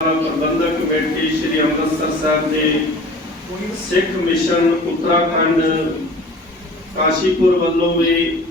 प्रबंधक कमेटी श्री अमृतसर साहब के सिख मिशन उत्तराखंड काशीपुर वालों में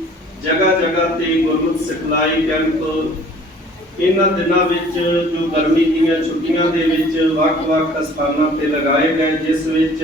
जगह जगह ते गुरमत सिखलाई कैंप इन्हां दिनां विच जो गर्मी दीयां छुट्टियां दे विच वख-वख स्थानां ते लगाए गए, जिस विच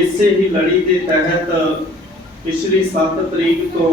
इसे ही लड़ी के तहत पिछली 7 तरीक तो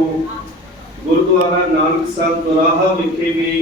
गुरुद्वारा नानकसर दोराहा विखे भी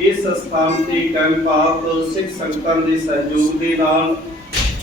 इस स्थान से कैंप आप सिख संगतां दे सहयोग दे नाल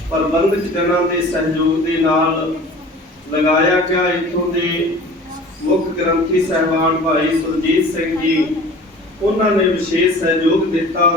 प्रबंधक जनां दे सहयोग दे नाल लगाया गया। इत्थों दे मुख्य ग्रंथी साहबान भाई सुरजीत सिंह जी उन्होंने विशेष सहयोग दिता।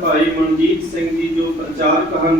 भाई मनजीत सिंह जी जो प्रचारक हैं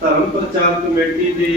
धर्म प्रचार कमेटी के,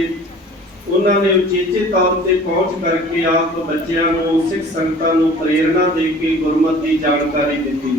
उन्होंने उचेचे तौर पर पहुँच करके आप बच्चों को सिख संगतां को प्रेरणा दे के गुरमत की जानकारी दी।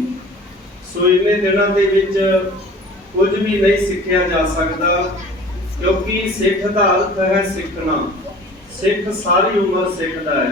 सो इन्ने दिनों के विच कुछ भी नहीं सीखा जा सकता, क्योंकि सिख का अर्थ है सीखना। सिख सारी उम्र सीखता है।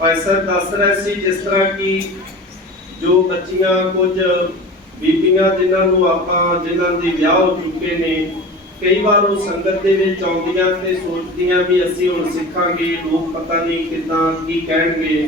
भाई सर दस रहे सी जिस तरह की जो बच्चियां कुछ बीबियां जिन्होंने आप जिन्हों के विआह हो चुके ने, कई बार वो संगत के विच आउंदियां ते सोचदियां भी असीं हुण सिखांगे, लोग पता नहीं किदां की कहणगे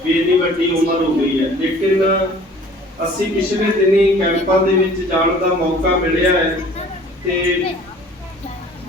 भी इन्नी वड्डी उम्र हो गई है। लेकिन असीं पिछले दिनी कैंपां दे विच जाण दा मौका मिलिया है ते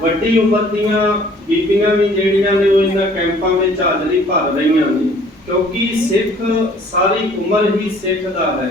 वड्डी उम्र दीयां बीबियां भी जिहड़ियां ने वो इन्हां कैंपां विच हाज़री भर रहीआं ने, क्योंकि सिख सारी उम्र ही सिखदा है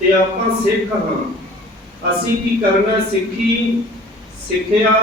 ते आपां सिख हां। असीं की करना सिੱਖੀ सिखिया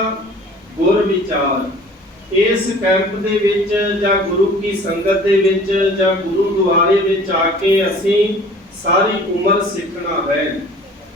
गुर विचार। इस कैंप दे विच जां गुरु की संगत दे विच जां गुरुद्वारे विच आके असीं सारी उम्र सीखना है।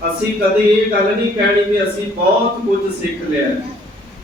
असीं कदे ये गल नहीं कहनी कि असीं बहुत कुछ सीख लिया,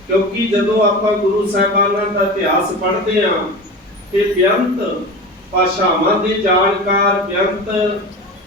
क्योंकि जदों आपां गुरु साहिबानां दा इतिहास पढ़दे हां ते बेअंत भाषावां दे जाणकार, बेअंत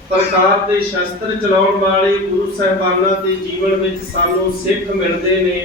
प्रकार के शस्त्र चलाउण वाले गुरु साहिबानां दे जीवन विच सानूं सिख मिलदे ने,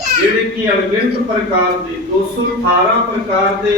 जिहड़े कि अणगिणत प्रकार दे 218 प्रकार के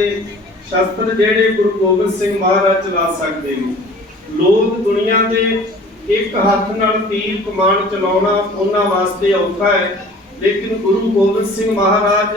शस्त्र जिहड़े गुरु गोबिंद सिंह महाराज चला सकते हैं। लोग दुनिया के एक हाथ नाल तीर कमान चलाउणा उन्हां वास्ते औखा है, लेकिन गुरु गोबिंद सिंह महाराज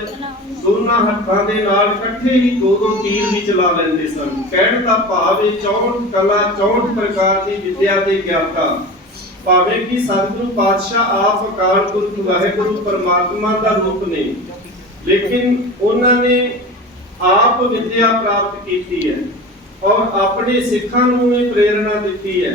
दोनों हत्थां दे नाल इकट्ठे ही 2-2 तीर भी चला लेंदे सन। कहण दा भाव 64 कला 64 प्रकार की विद्या के ज्ञाता, भावें कि सतगुरु पातशाह आप अकाल पुरख वाहिगुरु परमात्मा का रूप ने, लेकिन उन्होंने आप विद्या प्राप्त की है और अपने सिखां नूं भी प्रेरणा दी है।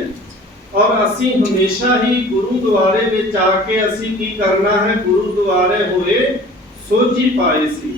और असी हमेशा ही गुरुद्वारे विच आके असी की करना है, गुरुद्वारे होए सोझी पाए सी।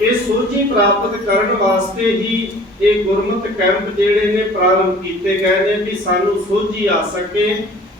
ये सोझी प्राप्त करने वास्ते ही ये गुरमत कैंप जिहड़े ने प्रारंभ किए गए ने कि सानू सोझी आ सके,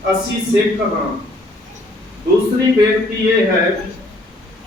असी सिख हां। दूसरी बेनती ये है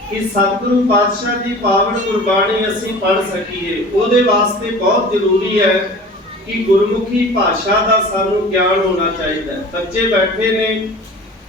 कि सतगुरु पातशाह की पावन गुरबाणी असी पढ़ सकीए। उहदे वास्ते बहुत जरूरी है कि गुरमुखी भाषा का सानू ज्ञान होना चाहिए। बच्चे बैठे ने,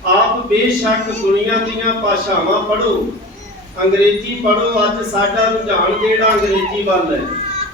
आप बेशक दुनिया दीयां भाषावां पढ़ो, अंग्रेजी पढ़ो। अज साडा रुझान जिहड़ा अंग्रेजी वाल है,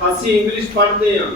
असीं इंग्लिश पढ़ते हैं।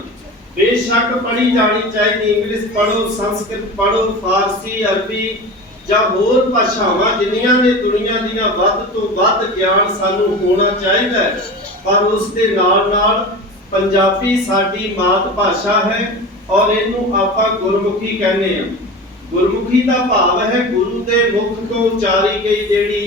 बेशक पढ़ी जानी चाहिए, इंग्लिश पढ़ो, संस्कृत पढ़ो, फारसी, अरबी जां होर भाषावां जिन्नियां ने दुनिया दीयां वध तो वध ज्ञान सानू होना चाहिए। पर उस दे नाल नाल पंजाबी साडी मात भाषा है और इनू आपां गुरमुखी कहने हैं। गुरमुखी का भाव है गुरु के मुख तो उचारी गई जिहड़ी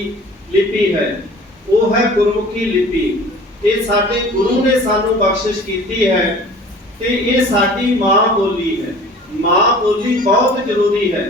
लिपि है, वो है गुरमुखी लिपि। ये साडे गुरु ने सानू बख्शिश की है ते ये साडी मां बोली है। मां बोली बहुत जरूरी है।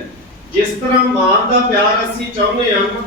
जिस तरह मां का प्यार असी चाहुंदे हां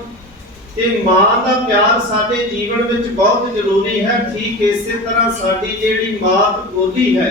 ते मां का प्यार साडे जीवन विच बहुत जरूरी है, ठीक इसे तरह साडी जिहड़ी मात बोली है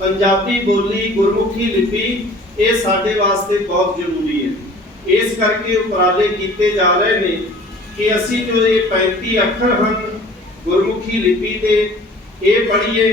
पंजाबी बोली गुरमुखी लिपि, ये साडे वास्ते बहुत जरूरी है। इस करके उपराले कीते जा रहे ने कि असी जो ये 35 अखर हैं गुरमुखी लिपि दे, ये पढ़िए।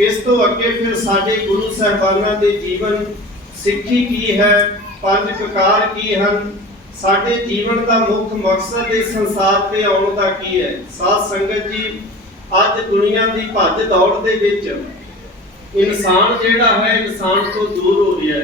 इस तो अगे फिर साडे गुरु साहिबानां दे जीवन सिक्खी की है, 5 प्रकार की हैं, साडे जीवन का मुख्य मकसद इस संसार पे आउण दा की है। साध संगत जी, अज दुनिया की भज दौड़ दे विच इंसान जिहड़ा है इंसान तो दूर हो रहा है,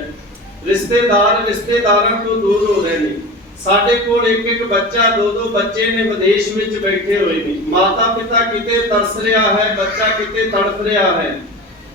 रिश्तेदार रिश्तेदारां तो दूर हो रहे हैं। ਸਾਡੇ ਕੋਲ ਇੱਕ ਇੱਕ ਬੱਚਾ, ਦੋ ਦੋ ਬੱਚੇ ਨੇ ਵਿਦੇਸ਼ ਵਿੱਚ ਬੈਠੇ ਹੋਏ ਨੇ। ਮਾਤਾ ਪਿਤਾ ਕਿਤੇ ਤਰਸ ਰਿਹਾ ਹੈ, ਬੱਚਾ ਕਿਤੇ ਤੜਫ ਰਿਹਾ ਹੈ।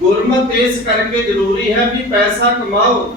ਗੁਰਮਤ ਇਸ ਕਰਕੇ ਜ਼ਰੂਰੀ ਹੈ ਵੀ ਪੈਸਾ ਕਮਾਓ,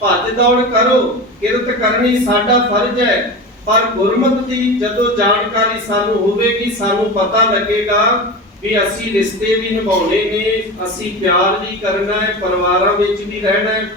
ਭੱਜ ਦੌੜ ਕਰੋ, ਕਿਰਤ ਕਰਨੀ ਸਾਡਾ ਫਰਜ਼ ਹੈ। ਪਰ ਗੁਰਮਤ ਦੀ ਜਦੋਂ ਜਾਣਕਾਰੀ ਸਾਨੂੰ ਹੋਵੇਗੀ, ਸਾਨੂੰ ਪਤਾ ਲੱਗੇਗਾ ਵੀ ਅਸੀਂ ਰਿਸ਼ਤੇ ਵੀ ਨਿਭਾਉਣੇ ਨੇ, ਅਸੀਂ ਪਿਆਰ ਵੀ ਕਰਨਾ ਹੈ, ਪਰਿਵਾਰਾਂ ਵਿੱਚ ਵੀ ਰਹਿਣਾ ਹੈ।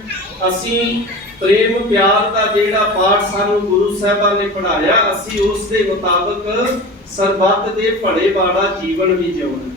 ਅਸੀਂ ਪ੍ਰੇਮ ਪਿਆਰ ਦਾ ਜਿਹੜਾ ਪਾਠ ਸਾਨੂੰ ਗੁਰੂ ਸਾਹਿਬਾਨ ਨੇ ਪੜ੍ਹਾਇਆ, ਅਸੀਂ ਉਸ ਦੇ ਮੁਤਾਬਕ ਸਰਬੱਤ ਦੇ ਭਲੇ ਵਾਲਾ ਜੀਵਨ ਵੀ ਜਿਉਣਾ।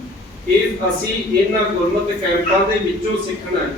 ਇਹ ਅਸੀਂ ਇਹਨਾਂ ਗੁਰਮਤਿ ਕੈਂਪਾਂ ਦੇ ਵਿੱਚੋਂ ਸਿੱਖਣਾ ਹੈ।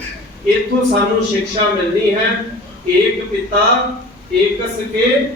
ਇੱਥੋਂ ਸਾਨੂੰ ਸਿੱਖਿਆ ਮਿਲਣੀ ਹੈ, ਏਕ ਪਿਤਾ ਏਕ ਸਕੇ।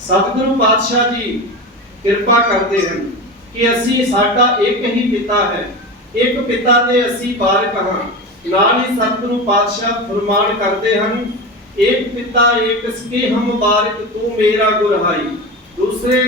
ਸਤਿਗੁਰੂ ਪਾਤਸ਼ਾਹ ਜੀ ਕਿਰਪਾ ਕਰਦੇ ਹਨ ਕਿ ਅਸੀਂ ਸਾਡਾ ਇੱਕ ਹੀ ਪਿਤਾ ਹੈ, ਇੱਕ ਪਿਤਾ ਦੇ ਅਸੀਂ ਬਾਲਕ ਹਾਂ। ਨਾਲ ਹੀ ਸਤਿਗੁਰੂ ਪਾਤਸ਼ਾਹ ਫਰਮਾਨ ਕਰਦੇ ਹਨ, ਏਕ ਪਿਤਾ ਏਕ ਸਕੇ ਹਮ ਬਾਲਕ ਤੂੰ ਮੇਰਾ ਗੁਰਹਾਈ। ਦੂਸਰੇ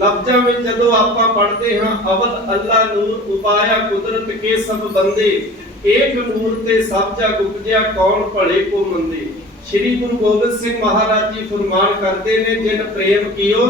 ਲਫ਼ਜ਼ਾਂ ਵਿੱਚ ਜਦੋਂ ਆਪਾਂ ਪੜ੍ਹਦੇ ਹਾਂ, ਅਵਲ ਅੱਲਾ ਨੂਰ ਉਪਾਇਆ ਕੁਦਰਤ ਕੇ ਸਭ ਬੰਦੇ, ਏਕ ਨੂਰ ਤੇ ਸਭ ਜਗ ਉਪਜਿਆ ਕੌਣ ਭਲੇ ਕੋ ਮੰਦੇ। ਸ਼੍ਰੀ ਗੁਰੂ ਗੋਬਿੰਦ ਸਿੰਘ ਮਹਾਰਾਜ ਜੀ ਫਰਮਾਨ ਕਰਦੇ ਨੇ, ਜਿਨ ਪ੍ਰੇਮ ਕੀਓ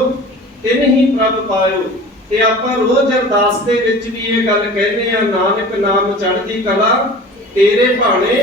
ਤਿਨ ਹੀ ਪ੍ਰਭ ਪਾਇਓ। ਤੇ ਆਪਾਂ ਰੋਜ਼ ਅਰਦਾਸ ਦੇ ਵਿੱਚ ਵੀ ਇਹ ਗੱਲ ਕਹਿੰਦੇ ਆ, ਨਾਨਕ ਨਾਮ ਚੜ੍ਹਦੀ ਕਲਾ ਤੇਰੇ ਭਾਣੇ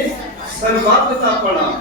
ਸਰਬੱਤ ਦਾ ਭਲਾ।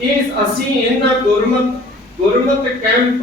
ਇਹ ਅਸੀਂ ਇਹਨਾਂ ਗੁਰਮਤ ਕੈਂਪ,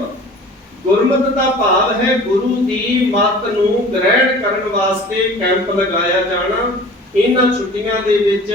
ਗੁਰਮਤ ਦਾ ਭਾਵ ਹੈ ਗੁਰੂ ਦੀ ਮੱਤ ਨੂੰ ਗ੍ਰਹਿਣ ਕਰਨ ਵਾਸਤੇ ਕੈਂਪ ਲਗਾਇਆ ਜਾਣਾ। ਇਹਨਾਂ ਛੁੱਟੀਆਂ ਦੇ ਵਿੱਚ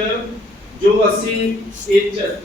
ਜੋ ਅਸੀਂ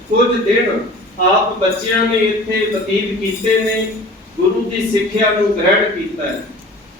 ਕੁਝ ਦਿਨ ਆਪ ਬੱਚਿਆਂ ਨੇ ਇੱਥੇ ਬਤੀਤ ਕੀਤੇ ਨੇ, ਗੁਰੂ ਦੀ ਸਿੱਖਿਆ ਨੂੰ ਗ੍ਰਹਿਣ ਕੀਤਾ ਹੈ,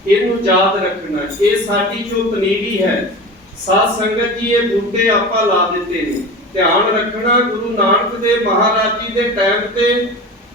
ਇਹਨੂੰ ਯਾਦ ਰੱਖਣਾ। ਇਹ ਸਾਡੀ ਜੋ ਪਨੀਰੀ ਹੈ, ਸਾਧ ਸੰਗਤ ਜੀ, ਇਹ ਬੂਟੇ ਆਪਾਂ ਲਾ ਦਿੱਤੇ ਨੇ। ਧਿਆਨ ਰੱਖਣਾ, ਗੁਰੂ ਨਾਨਕ ਦੇਵ ਮਹਾਰਾਜ ਜੀ ਦੇ ਟਾਈਮ ਤੇ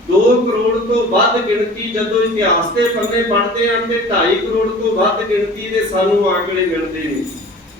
2 ਕਰੋੜ ਤੋਂ ਵੱਧ ਗਿਣਤੀ, ਜਦੋਂ ਇਤਿਹਾਸ ਦੇ ਪੰਨੇ ਪੜ੍ਹਦੇ ਹਾਂ ਤੇ 2.5 ਕਰੋੜ ਤੋਂ ਵੱਧ ਗਿਣਤੀ ਦੇ ਸਾਨੂੰ ਆંકੜੇ ਮਿਲਦੇ ਨੇ।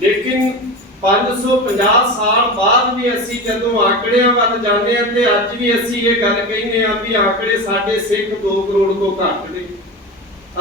ਲੇਕਿਨ 550 ਸਾਲ ਬਾਅਦ ਵੀ ਅਸੀਂ ਜਦੋਂ ਆંકੜਿਆਂ ਵੱਲ ਜਾਂਦੇ ਹਾਂ ਤੇ ਅੱਜ ਵੀ ਅਸੀਂ ਇਹ ਗੱਲ ਕਹਿੰਦੇ ਹਾਂ ਵੀ ਆંકੜੇ ਸਾਡੇ ਸਿੱਖ 2 ਕਰੋੜ ਤੋਂ ਘੱਟ ਨੇ।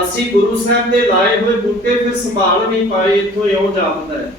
ਅਸੀਂ ਗੁਰੂ ਸਾਹਿਬ ਦੇ ਲਾਏ ਹੋਏ ਬੂਟੇ ਫਿਰ ਸੰਭਾਲ ਨਹੀਂ ਪਾਏ, ਇੱਥੋਂ ਇਉਂ ਜਾਪਦਾ ਹੈ।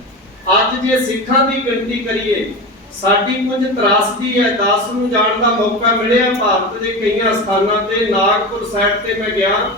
ਅੱਜ ਜੇ ਸਿੱਖਾਂ ਦੀ ਗਿਣਤੀ ਕਰੀਏ, ਸਾਡੀ ਕੁਝ ਤਰਾਸਦੀ ਹੈ। 10 ਨੂੰ ਜਾਣ ਦਾ ਮੌਕਾ ਮਿਲਿਆ ਭਾਰਤ ਦੇ ਕਈਆਂ ਸਥਾਨਾਂ ਤੇ, ਨਾਗਪੁਰ ਸਾਈਡ ਤੇ ਮੈਂ ਗਿਆ,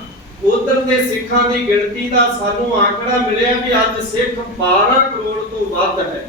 ਉਧਰ ਦੇ ਸਿੱਖਾਂ ਦੀ ਗਿਣਤੀ ਦਾ ਸਾਨੂੰ ਆંકੜਾ ਮਿਲਿਆ ਵੀ ਅੱਜ ਸਿੱਖ 12 ਕਰੋੜ ਤੋਂ ਵੱਧ ਹੈ।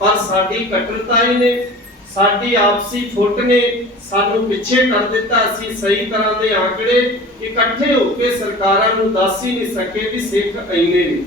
ਪਰ ਸਾਡੀ ਕੱਟੜਤਾਈ ਨੇ, ਸਾਡੀ ਆਪਸੀ ਫੁੱਟ ਨੇ ਸਾਨੂੰ ਪਿੱਛੇ ਕਰ ਦਿੱਤਾ। ਅਸੀਂ ਸਹੀ ਤਰ੍ਹਾਂ ਦੇ ਆંકੜੇ ਇਕੱਠੇ ਹੋ ਕੇ ਸਰਕਾਰਾਂ ਨੂੰ ਦੱਸ ਹੀ ਨਹੀਂ ਸਕੇ ਵੀ ਸਿੱਖ ਇੰਨੇ ਨੇ।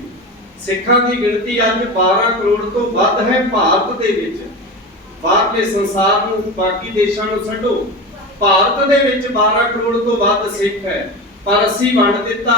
ਸਿੱਖਾਂ ਦੀ ਗਿਣਤੀ ਅੱਜ 12 ਕਰੋੜ ਤੋਂ ਵੱਧ ਹੈ ਭਾਰਤ ਦੇ ਵਿੱਚ। ਬਾਹਰਲੇ ਸੰਸਾਰ ਨੂੰ, ਬਾਕੀ ਦੇਸ਼ਾਂ ਨੂੰ ਛੱਡੋ, ਭਾਰਤ ਦੇ ਵਿੱਚ 12 ਕਰੋੜ ਤੋਂ ਵੱਧ ਸਿੱਖ ਹੈ। ਪਰ ਅਸੀਂ ਵੰਡ ਦਿੱਤਾ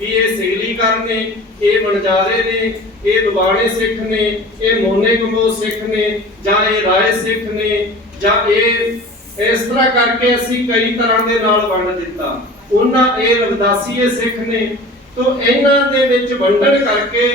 ਵੀ ਇਹ ਸਿਗਲੀਕਰਨ ਨੇ, ਇਹ ਵਣਜਾਰੇ ਨੇ, ਇਹ ਲੁਬਾਣੇ ਸਿੱਖ ਨੇ, ਇਹ ਮੋਨੇ ਗਮੋ ਸਿੱਖ ਨੇ, ਜਾਂ ਇਹ ਰਾਏ ਸਿੱਖ ਨੇ, ਜਾਂ ਇਹ ਇਸ ਤਰ੍ਹਾਂ ਕਰਕੇ ਅਸੀਂ ਕਈ ਤਰ੍ਹਾਂ ਦੇ ਨਾਲ ਵੰਡ ਦਿੱਤਾ। ਉਹਨਾਂ ਇਹ ਰਵਿਦਾਸੀਏ ਸਿੱਖ ਨੇ। ਤੋਂ ਇਹਨਾਂ ਦੇ ਵਿੱਚ ਵੰਡਣ ਕਰਕੇ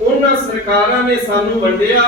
ਉਹਨਾਂ ਸਰਕਾਰਾਂ ਨੇ ਸਾਨੂੰ ਵੰਡਿਆ,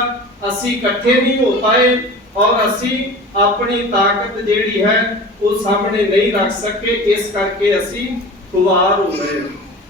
ਅਸੀਂ ਇਕੱਠੇ ਨਹੀਂ ਹੋ ਪਾਏ ਔਰ ਅਸੀਂ ਆਪਣੀ ਤਾਕਤ ਜਿਹੜੀ ਹੈ ਉਹ ਸਾਹਮਣੇ ਨਹੀਂ ਰੱਖ ਸਕੇ। ਇਸ ਕਰਕੇ ਅਸੀਂ ਖੁਆਰ ਹੋ ਗਏ,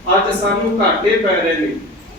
ਅੱਜ ਸਾਨੂੰ ਘਾਟੇ ਪੈ ਰਹੇ ਨੇ।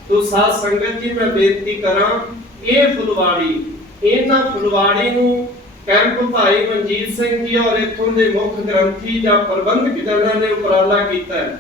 ਤੋ ਸਾਧ ਸੰਗਤ ਜੀ, ਮੈਂ ਬੇਨਤੀ ਕਰਾਂ, ਇਹ ਫੁਲਵਾੜੀ, ਇਹਨਾਂ ਫੁਲਵਾੜੀ ਨੂੰ ਕੈਂਪ ਭਾਈ ਮਨਜੀਤ ਸਿੰਘ ਜੀ ਔਰ ਇੱਥੋਂ ਦੇ ਮੁੱਖ ਗ੍ਰੰਥੀ ਜਾਂ ਪ੍ਰਬੰਧਕ ਜਨਾਂ ਨੇ ਉਪਰਾਲਾ ਕੀਤਾ ਹੈ।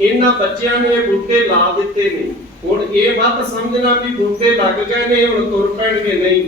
ਇਹਨਾਂ ਬੱਚਿਆਂ ਨੇ ਇਹ ਬੂਟੇ ਲਾ ਦਿੱਤੇ ਨੇ। ਹੁਣ ਇਹ ਮਤ ਸਮਝਣਾ ਵੀ ਬੂਟੇ ਲੱਗ ਗਏ ਨੇ ਹੁਣ ਤੁਰ ਪੈਣਗੇ, ਨਹੀਂ।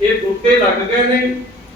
ਇਹ ਬੂਟੇ ਲੱਗ ਗਏ ਨੇ,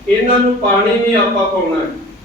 ਇਹਨਾਂ ਨੂੰ ਪਾਣੀ ਨਹੀਂ ਆਪਾਂ ਪਾਉਣਾ,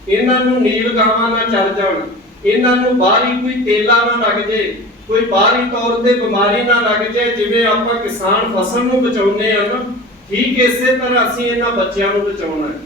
ਇਹਨਾਂ ਨੂੰ ਨੀਲ ਗਾਵਾਂ ਨਾ ਚਰ ਜਾਣ, ਇਹਨਾਂ ਨੂੰ ਬਾਹਰੀ ਕੋਈ ਤੇਲਾ ਨਾ ਲੱਗ ਜੇ, ਕੋਈ ਬਾਹਰੀ ਤੌਰ ਤੇ ਬਿਮਾਰੀ ਨਾ ਲੱਗ ਜਾਏ। ਜਿਵੇਂ ਆਪਾਂ ਕਿਸਾਨ ਫਸਲ ਨੂੰ ਬਚਾਉਂਦੇ ਆ ਨਾ, ਠੀਕ ਇਸੇ ਤਰ੍ਹਾਂ ਅਸੀਂ ਇਹਨਾਂ ਬੱਚਿਆਂ ਨੂੰ ਬਚਾਉਣਾ ਹੈ।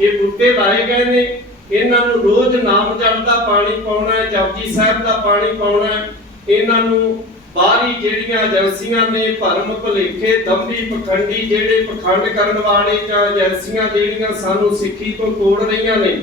ਇਹ ਬੂਟੇ ਲਾਏ ਗਏ ਨੇ, ਇਹਨਾਂ ਨੂੰ ਰੋਜ਼ ਨਾਮ ਜਪ ਦਾ ਪਾਣੀ ਪਾਉਣਾ ਹੈ, ਜਪਜੀ ਸਾਹਿਬ ਦਾ ਪਾਣੀ ਪਾਉਣਾ ਹੈ। ਇਹਨਾਂ ਨੂੰ ਬਾਹਰੀ ਜਿਹੜੀਆਂ ਏਜੰਸੀਆਂ ਨੇ, ਭਰਮ ਭੁਲੇਖੇ, ਦੰਭੀ ਪਖੰਡੀ, ਜਿਹੜੇ ਪਖੰਡ ਕਰਨ ਵਾਲੇ ਜਾਂ ਏਜੰਸੀਆਂ ਜਿਹੜੀਆਂ ਸਾਨੂੰ ਸਿੱਖੀ ਤੋਂ ਤੋੜ ਰਹੀਆਂ ਨੇ,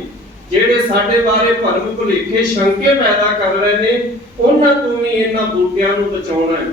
ਜਿਹੜੇ ਸਾਡੇ ਬਾਰੇ ਭਰਮ ਭੁਲੇਖੇ ਸ਼ੰਕੇ ਪੈਦਾ ਕਰ ਰਹੇ ਨੇ, ਉਹਨਾਂ ਤੋਂ ਵੀ ਇਹਨਾਂ ਬੂਟਿਆਂ ਨੂੰ ਬਚਾਉਣਾ ਹੈ।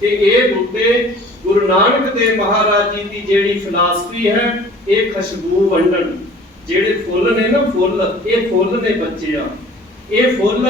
ਤੇ ਇਹ ਬੂਟੇ ਗੁਰੂ ਨਾਨਕ ਦੇਵ ਮਹਾਰਾਜ ਜੀ ਦੀ ਜਿਹੜੀ ਫਿਲਾਸਫੀ ਹੈ, ਇਹ ਖੁਸ਼ਬੂ ਵੰਡਣ, ਜਿਹੜੇ ਫੁੱਲ ਨੇ ਨਾ, ਫੁੱਲ, ਇਹ ਫੁੱਲ ਨੇ ਬੱਚਿਆ, ਇਹ ਫੁੱਲ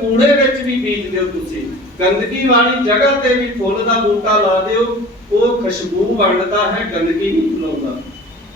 ਕੂੜੇ ਵਿੱਚ ਵੀ ਬੀਜ ਦਿਓ ਤੁਸੀਂ, ਗੰਦਗੀ ਵਾਲੀ ਜਗ੍ਹਾ ਤੇ ਵੀ ਫੁੱਲ ਦਾ ਬੂਟਾ ਲਾ ਦਿਓ, ਉਹ ਖੁਸ਼ਬੂ ਵੰਡਦਾ ਹੈ, ਗੰਦਗੀ ਨਹੀਂ ਫੈਲਾਉਂਦਾ।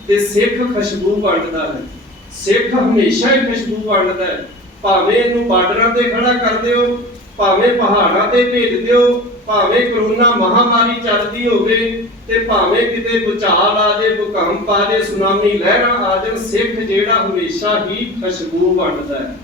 ਤੇ ਸਿੱਖ ਖੁਸ਼ਬੂ ਵੰਡਦਾ ਹੈ। ਸਿੱਖ ਹਮੇਸ਼ਾ ਹੀ ਖੁਸ਼ਬੂ ਵੰਡਦਾ ਹੈ। ਭਾਵੇਂ ਇਹਨੂੰ ਬਾਰਡਰਾਂ ਤੇ ਖੜਾ ਕਰ ਦਿਓ, ਭਾਵੇਂ ਪਹਾੜਾਂ ਤੇ ਭੇਜ ਦਿਓ, ਭਾਵੇਂ ਕਰੋਨਾ ਮਹਾਮਾਰੀ ਚੱਲਦੀ ਹੋਵੇ ਤੇ ਭਾਵੇਂ ਕਿਤੇ ਭੂਚਾਲ ਆ ਜਾਏ, ਭੂਕੰਪ ਆ ਜਾਏ, ਸੁਨਾਮੀ ਲਹਿਰਾਂ ਆ ਜਾਣ, ਸਿੱਖ ਜਿਹੜਾ ਹਮੇਸ਼ਾ ਹੀ ਖੁਸ਼ਬੂ ਵੰਡਦਾ ਹੈ।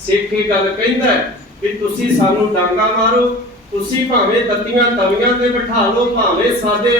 ਸਿੱਖ ਇਹ ਗੱਲ ਕਹਿੰਦਾ ਹੈ ਕਿ ਤੁਸੀਂ ਸਾਨੂੰ ਡਾਂਗਾ ਮਾਰੋ, ਤੁਸੀਂ ਭਾਵੇਂ ਤੱਤੀਆਂ ਤਵੀਆਂ ਤੇ ਬਿਠਾ ਲਓ, ਭਾਵੇਂ ਸਾਡੇ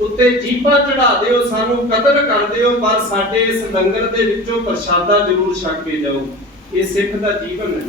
ਉੱਤੇ ਜੀਭਾਂ ਚੜਾ ਦਿਓ, ਸਾਨੂੰ ਕਤਲ ਕਰ ਦਿਓ, ਪਰ ਸਾਡੇ ਇਸ ਲੰਗਰ ਦੇ ਵਿੱਚੋਂ ਪ੍ਰਸ਼ਾਦਾ ਜ਼ਰੂਰ ਛਕ ਕੇ ਜਾਓ। ਇਹ ਸਿੱਖ ਦਾ ਜੀਵਨ ਹੈ,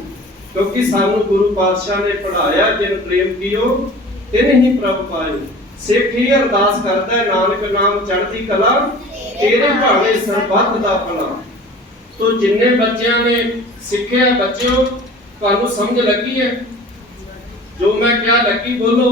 ਕਿਉਂਕਿ ਸਾਨੂੰ ਗੁਰੂ ਪਾਤਸ਼ਾਹ ਨੇ ਪੜ੍ਹਾਇਆ, ਜਿਨ ਪ੍ਰੇਮ ਕੀਓ ਤਿਨ ਹੀ ਪ੍ਰਭ ਪਾਇਓ। ਸਿੱਖ ਹੀ ਅਰਦਾਸ ਕਰਦਾ ਹੈ, ਨਾਨਕ ਨਾਮ ਚੜ੍ਹਦੀ ਕਲਾ ਤੇਰੇ ਭਾਣੇ ਸਰਬੱਤ ਦਾ ਭਲਾ। ਤੋ ਜਿੰਨੇ ਬੱਚਿਆਂ ਨੇ ਸਿੱਖਿਆ, ਬੱਚਿਓ ਤੁਹਾਨੂੰ ਸਮਝ ਲੱਗੀ ਹੈ ਜੋ ਮੈਂ ਕਿਹਾ? ਲੱਗੀ? ਬੋਲੋ।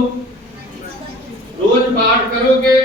ਰੋਜ਼ ਪਾਠ ਕਰੋਗੇ,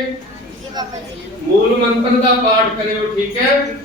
ਮੂਲ ਮੰਤਰ ਦਾ ਪਾਠ ਕਰਿਓ, ਠੀਕ ਹੈ?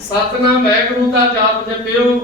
ਸਤਨਾਮ ਵਾਹਿਗੁਰੂ ਦਾ ਜਾਪ ਜਪਿਓ,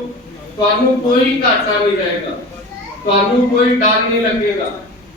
ਤੁਹਾਨੂੰ ਕੋਈ ਘਾਟਾ ਨਹੀਂ ਰਹੇਗਾ, ਤੁਹਾਨੂੰ ਕੋਈ ਡਰ ਨਹੀਂ ਲੱਗੇਗਾ।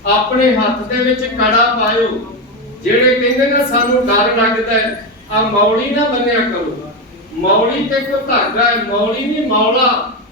ਆਪਣੇ ਹੱਥ ਦੇ ਵਿੱਚ ਕੜਾ ਪਾਇਓ। ਜਿਹੜੇ ਕਹਿੰਦੇ ਨਾ ਸਾਨੂੰ ਡਰ ਲੱਗਦਾ ਹੈ, ਆ ਮੌਲੀ ਨਾ ਬੰਨਿਆ ਕਰੋ। ਮੌਲੀ ਤੇ ਕੋਈ ਧਾਗਾ ਹੈ, ਮੌਲੀ ਨਹੀਂ ਮੌਲਾ।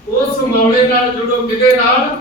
ਉਸ ਮੌਲੇ ਨਾਲ ਜੁੜੋ, ਕਿਹਦੇ ਨਾਲ?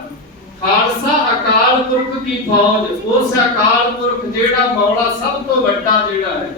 ਖਾਲਸਾ ਅਕਾਲ ਪੁਰਖ ਦੀ ਫੌਜ। ਉਸ ਅਕਾਲ ਪੁਰਖ ਜਿਹੜਾ ਮੌਲਾ ਸਭ ਤੋਂ ਵੱਡਾ ਜਿਹੜਾ ਹੈ।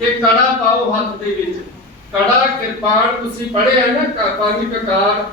ਤੇ ਕੜਾ ਪਾਓ ਹੱਥ ਦੇ ਵਿੱਚ। ਕੜਾ ਕਿਰਪਾਨ ਤੁਸੀਂ ਪੜ੍ਹਿਆ ਨਾ, ਪੰਜ ਕਕਾਰ,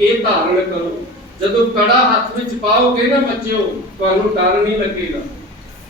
ਇਹ ਧਾਰਨ ਕਰੋ। ਜਦੋਂ ਕੜਾ ਹੱਥ ਵਿੱਚ ਪਾਓਗੇ ਨਾ ਬੱਚਿਓ, ਤੁਹਾਨੂੰ ਡਰ ਨਹੀਂ ਲੱਗੇਗਾ,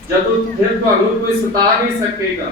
ਜਦੋਂ ਫਿਰ ਤੁਹਾਨੂੰ ਕੋਈ ਸਤਾ ਨਹੀਂ ਸਕੇਗਾ।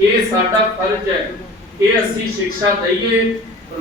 ਇਹ ਸਾਡਾ ਫਰਜ਼ ਹੈ, ਇਹ ਅਸੀਂ ਸਿੱਖਿਆ ਦਈਏ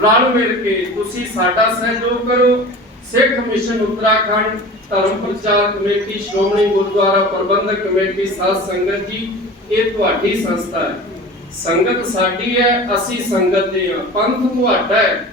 ਰਲ ਮਿਲ ਕੇ। ਤੁਸੀਂ ਸਾਡਾ ਸਹਿਯੋਗ ਕਰੋ। ਸਿੱਖ ਮਿਸ਼ਨ ਉੱਤਰਾਖੰਡ ਧਰਮ ਪ੍ਰਚਾਰ ਕਮੇਟੀ, ਸ਼੍ਰੋਮਣੀ ਗੁਰਦੁਆਰਾ ਪ੍ਰਬੰਧਕ ਕਮੇਟੀ, ਸਾਧ ਸੰਗਤ ਜੀ, ਇਹ ਤੁਹਾਡੀ ਸੰਸਥਾ ਹੈ। ਸੰਗਤ ਸਾਡੀ ਹੈ, ਅਸੀਂ ਸੰਗਤ ਦੇ ਹਾਂ। ਪੰਥ ਤੁਹਾਡਾ ਹੈ।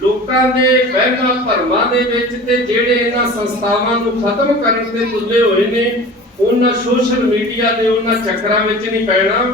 ਲੋਕਾਂ ਦੇ ਵਹਿਮਾਂ ਭਰਮਾਂ ਦੇ ਵਿੱਚ ਤੇ ਜਿਹੜੇ ਇਹਨਾਂ ਸੰਸਥਾਵਾਂ ਨੂੰ ਖਤਮ ਕਰਨ ਤੇ ਤੁਲੇ ਹੋਏ ਨੇ, ਉਹਨਾਂ ਸੋਸ਼ਲ ਮੀਡੀਆ ਦੇ ਉਹਨਾਂ ਚੱਕਰਾਂ ਵਿੱਚ ਨਹੀਂ ਪੈਣਾ।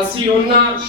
ਅਸੀਂ ਉਹਨਾਂ